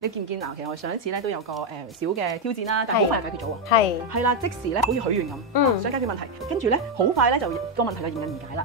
你見唔見嗱？其實我上一次咧都有個小嘅挑戰啦，但係好快就解決咗喎。係啦，即時咧好似許願咁，想解決問題，跟住咧好快咧就個問題就迎刃而解啦。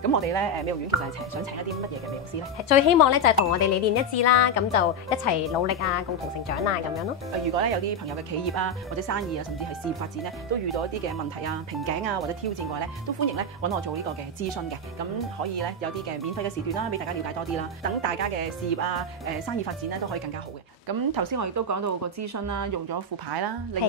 咁我哋咧美容院其實係想請一啲乜嘢嘅美容師咧？最希望咧就係同我哋理念一致啦，咁就一齊努力啊，共同成長啊咁樣咯。如果咧有啲朋友嘅企業啊，或者生意啊，甚至係事業發展咧，都遇到一啲嘅問題啊、瓶頸啊或者挑戰嘅話咧，都歡迎咧揾我做呢個嘅諮詢嘅。咁可以咧有啲嘅免費嘅時段啦，俾大家了解多啲啦，等大家嘅事業啊、生意發展咧都可以更加好嘅。咁頭先我亦都講到個諮詢啦，用咗副牌啦，另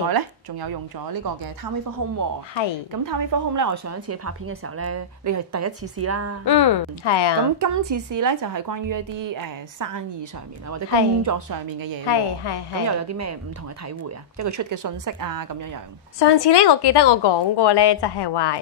外咧仲有用咗呢個嘅 Time for Home 喎。係。咁 Time for Home 咧，我上一次拍片嘅時候咧，你係第一次試啦。係啊。咁今次試咧就係關於一啲生意上面啊，或者工作上面嘅嘢喎。咁又有啲咩唔同嘅體會啊？一個出嘅信息啊，咁樣樣。上次咧，我記得我講過咧，就係話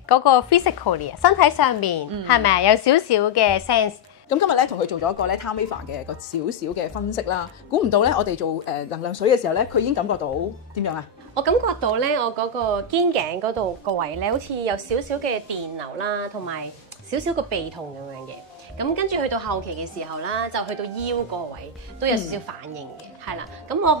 嗰個 physically 身體上面係咪啊有少少嘅 sense。咁今日咧同佢做咗一個咧 TimeWaver 嘅個少少嘅分析啦，估唔到咧我哋做能量水嘅時候咧，佢已經感覺到點樣啊？我感覺到咧，我嗰個肩頸嗰度個位咧，好似有少少嘅電流啦，同埋少少個鼻痛咁樣嘅。咁跟住去到後期嘅時候啦，就去到腰個位都有少少反應嘅，係啦。咁我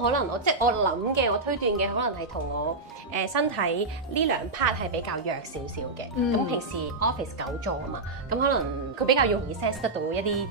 可能我諗嘅，我推斷嘅可能係同我身體呢兩 part 係比較弱少少嘅。咁平時 office 久坐啊嘛，咁可能佢比較容易 sense 得到一啲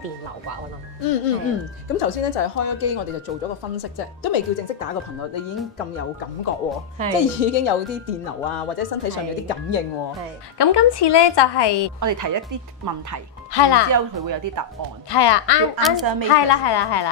電流啩，我諗。咁頭先咧就係開咗機，我哋就做咗個分析啫，都未叫正式打個頻率，你已經咁有感覺喎，即係已經有啲電流啊，或者身體上有啲感應喎。咁今次咧就係我哋提一啲問題。係啦，之後佢會有啲答案。係啊，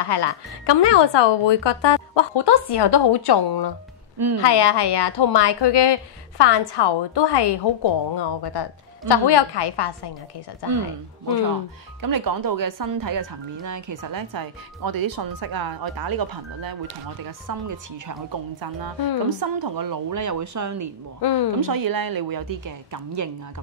係啦。咁咧我就會覺得，哇，好多時候都好重咯。係啊，同埋佢嘅範疇都係好廣啊，我覺得就好有啟發性啊，其實真係。冇錯。咁你講到嘅身體嘅層面咧，其實咧就係我哋啲信息啊，我哋打呢個頻率咧，會同我哋嘅心嘅磁場去共振啦。咁心同個腦咧又會相連喎。咁所以咧，你會有啲嘅感應啊咁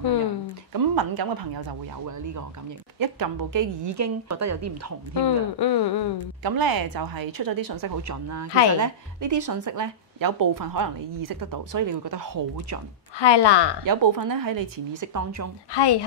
樣。咁敏感嘅朋友就會有嘅呢個感應，一撳部機已經覺得有啲唔同添㗎。咁咧就係出咗啲信息好準啦。其實咧呢啲信息咧有部分可能你意識得到，所以你會覺得好準。係啦。有部分咧喺你潛意識當中。係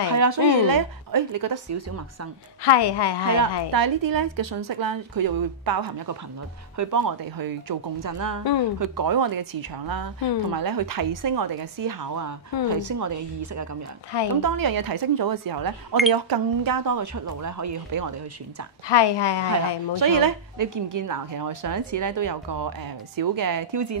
啦，所以咧你覺得少少陌生，係啦，但係呢啲咧嘅信息啦，佢又會包含一個頻率，去幫我哋去做共振啦，去改我哋嘅磁場啦，同埋咧去提升我哋嘅思考啊，提升我哋嘅意識啊咁樣。咁當呢樣嘢提升咗嘅時候咧，我哋有更加多嘅出路咧，可以俾我哋去選擇。係，冇錯。所以咧，你見唔見嗱？其實我上一次咧都有個小嘅挑戰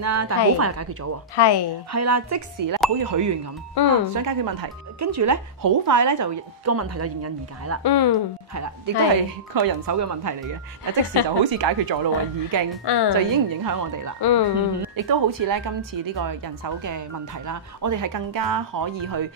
啦，但係好快就解決咗喎。係啦，即時咧好似許願咁，想解決問題，跟住咧好快咧就個問題就迎刃而解啦。係啦，亦都係個人手嘅問題嚟嘅，即時就好似解決咗咯喎，已經就已經唔影響我哋啦。亦都好似咧今次呢個人手嘅問題啦，我哋係更加可以去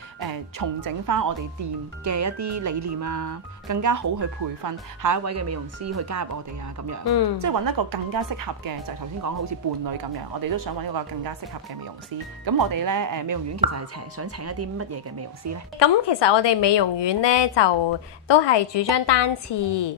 重整翻我哋店嘅一啲理念啊，更加好去培訓下一位嘅美容師去加入我哋啊咁樣。即係揾一個更加適合嘅，就係頭先講好似伴侶咁樣，我哋都想揾一個更加適合嘅美容師。咁我哋咧美容院其實係想請一啲乜嘢嘅美容師咧？咁其實我哋美容院咧就都係主張單次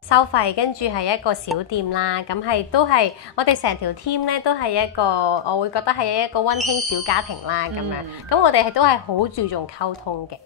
收費，跟住係一個小店啦。咁都係我哋成條 team 咧都係一個，我會覺得係一個溫馨小家庭啦咁樣。咁我哋都係好注重溝通嘅。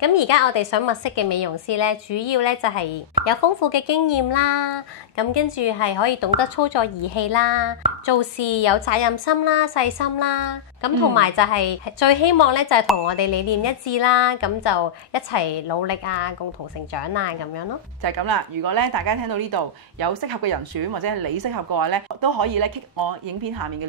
咁而家我哋想物色嘅美容師咧，主要咧就係有豐富嘅經驗啦，咁跟住係可以懂得操作儀器啦，做事有責任心啦、細心啦，咁同埋就係最希望咧就係同我哋理念一致啦，咁就一齊努力啊，共同成長啊咁樣咯。就係咁啦。如果咧大家聽到呢度有適合嘅人選，或者係你適合嘅話咧，都可以咧 click 我影片下面嘅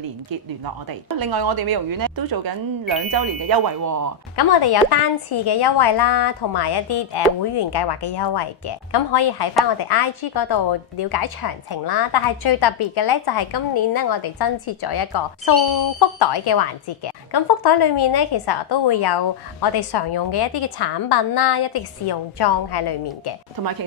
連結聯絡我哋。另外我哋美容院咧都做緊2週年嘅優惠喎。咁我哋有單次嘅優惠啦，同埋一啲會員計劃嘅優惠嘅，咁可以喺翻我哋 IG 嗰度了解詳情啦。但係最特別嘅咧就係今年咧我哋增設咗一個送福袋嘅環節嘅。咁福袋裏面咧其實都會有我哋常用嘅一啲嘅產品啦，一啲試用裝喺裏面嘅。同埋其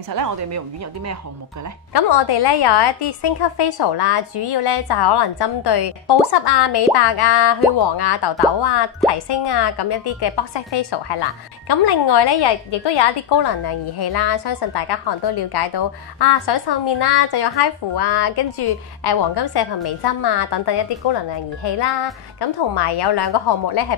實咧我哋美容院有啲咩項目嘅咧？咁我哋咧有一啲升級 facial 啦，主要咧就係可能針對保濕啊、美白啊、去黃啊、痘痘啊、提升啊咁一啲嘅 box set facial 係啦。咁另外咧亦都有一啲高能量儀器啦，相信大家可能都了解到啊，想瘦面啦就有 HIFU 啊，跟住黃金射頻微針針啊等等一啲高能量儀器啦。咁同埋有2個項目咧係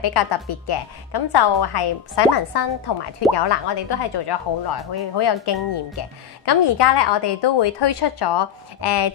比較特別嘅，咁就係洗紋身同埋脫油啦。我哋都係做咗好耐，好有經驗嘅。咁而家咧我哋都會推出咗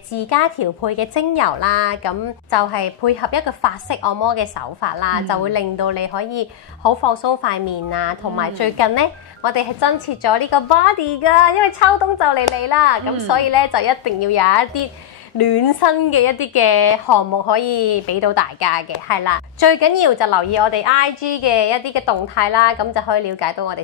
自家調配嘅精油啦，咁就係配合一個法式按摩嘅手法啦，就會令到你可以好放鬆塊面啊。同埋最近咧，我哋係增設咗呢個 body 㗎，因為秋冬就嚟啦，咁所以咧就一定要有一啲暖身嘅一啲嘅項目可以俾到大家嘅，係啦。最緊要就留意我哋 IG 嘅一啲嘅動態啦，咁就可以了解到我哋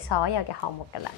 所有嘅項目㗎啦。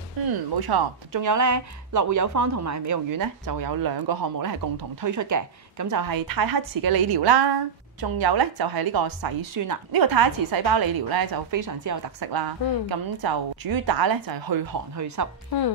冇錯。仲有咧，樂活有方同埋美容院咧就有2個項目咧係共同推出嘅，咁就係泰克瓷嘅理療啦。仲有咧就係呢個洗酸啦，呢個泰克瓷細胞理療咧就非常之有特色啦。咁就主打咧就係去寒去濕，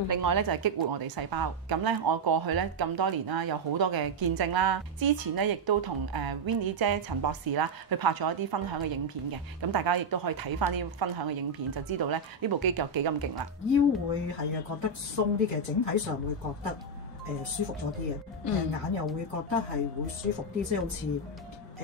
另外咧就係激活我哋細胞。咁咧我過去咧咁多年啦，有好多嘅見證啦。之前咧亦都同Winnie 姐陳博士啦去拍咗一啲分享嘅影片嘅，咁大家亦都可以睇翻啲分享嘅影片，就知道咧呢部機有幾咁勁啦。腰會係覺得鬆啲嘅，整體上會覺得舒服咗啲嘅，眼又會覺得係會舒服啲，即係好似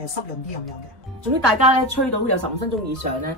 濕潤啲咁樣嘅。總之大家咧吹到有15分鐘以上咧，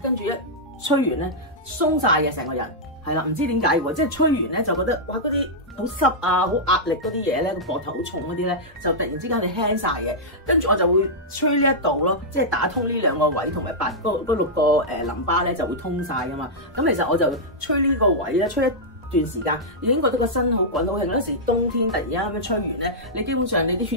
跟住一吹完咧鬆晒嘅成個人，係啦，唔知點解喎，即係吹完咧就覺得哇嗰啲好濕啊、好壓力嗰啲嘢咧，個膊頭好重嗰啲咧，就突然之間你輕晒嘅。跟住我就會吹呢一度咯，即係打通呢2個位，同埋嗰6個淋巴咧就會通晒噶嘛。咁其實我就吹呢個位咧，吹一段時間已經覺得個身好滾好興。嗰時冬天突然間咁樣吹完咧，你基本上你啲血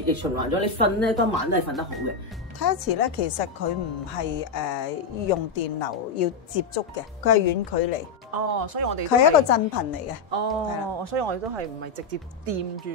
液循環咗，你瞓咧當晚都係瞓得好嘅。泰克瓷咧，其實佢唔係用電流要接觸嘅，佢係遠距離。所以我哋佢係一個震頻嚟嘅。所以我哋都係唔係直接掂住，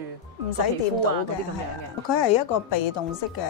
唔使掂到嘅，嗰啲咁樣嘅。佢係一個被動式嘅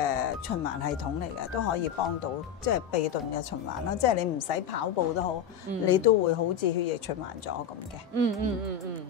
循環系統嚟嘅，都可以幫到即係被動嘅循環啦。即係你唔使跑步都好，你都會好似血液循環咗咁嘅。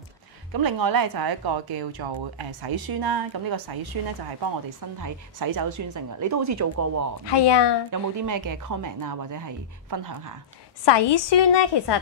咁另外咧就係一個叫做洗酸啦。咁呢個洗酸咧就係幫我哋身體洗走酸性嘅。你都好似做過喎。係啊。有冇啲咩嘅 comment 啊，或者係分享下？洗酸咧，其實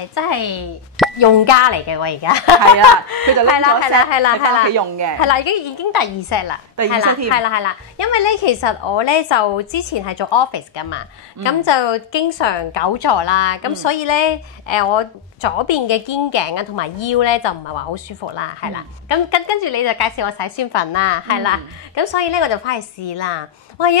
真係用家嚟嘅喎，而家係啦，佢就拎咗係啦，喺屋企用嘅，係啦，已經第2 set啦，第2 set 添，係啦，因為咧其實我咧就之前係做 office 噶嘛，咁就經常久坐啦，咁所以咧我左邊嘅肩頸啊同埋腰咧就唔係話好舒服啦，係啦，咁跟住你就介紹我洗酸粉啦，係啦，咁所以咧我就翻去試啦，哇一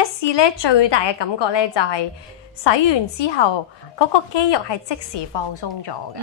試咧最大嘅感覺咧就係洗完之後嗰個肌肉係即時放鬆咗嘅，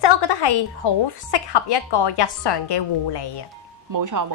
即係我覺得係好適合一個日常嘅護理啊。冇錯，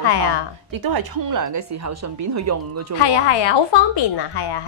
亦都係沖涼嘅時候順便去用嘅啫。係啊，好方便啊，係啊。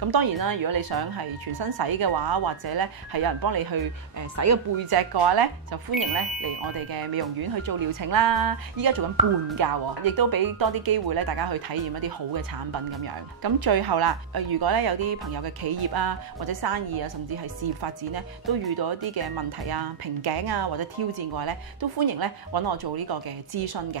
咁當然啦，如果你想係全身洗嘅話，或者咧係有人幫你去洗個背脊嘅話咧，就歡迎咧嚟我哋嘅美容院去做療程啦。依家做緊半價喎，亦都俾多啲機會咧大家去體驗一啲好嘅產品咁樣。咁最後啦，如果咧有啲朋友嘅企業啊，或者生意啊，甚至係事業發展咧，都遇到一啲嘅問題啊、瓶頸啊或者挑戰嘅話咧，都歡迎咧揾我做呢個嘅諮詢嘅。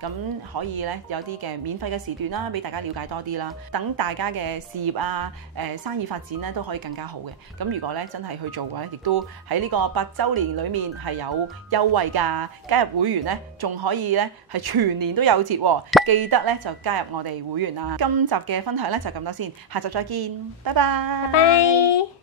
咁可以咧有啲嘅免費嘅時段啦，俾大家了解多啲啦，等大家嘅事業啊、生意發展咧都可以更加好嘅。咁如果咧真係去做嘅話咧，亦都喺呢個8週年裏面係有優惠㗎，加入會員咧仲可以咧係全年都有折喎。記得咧就加入我哋會員啦。今集嘅分享咧就咁多先，下集再見，拜拜。拜拜。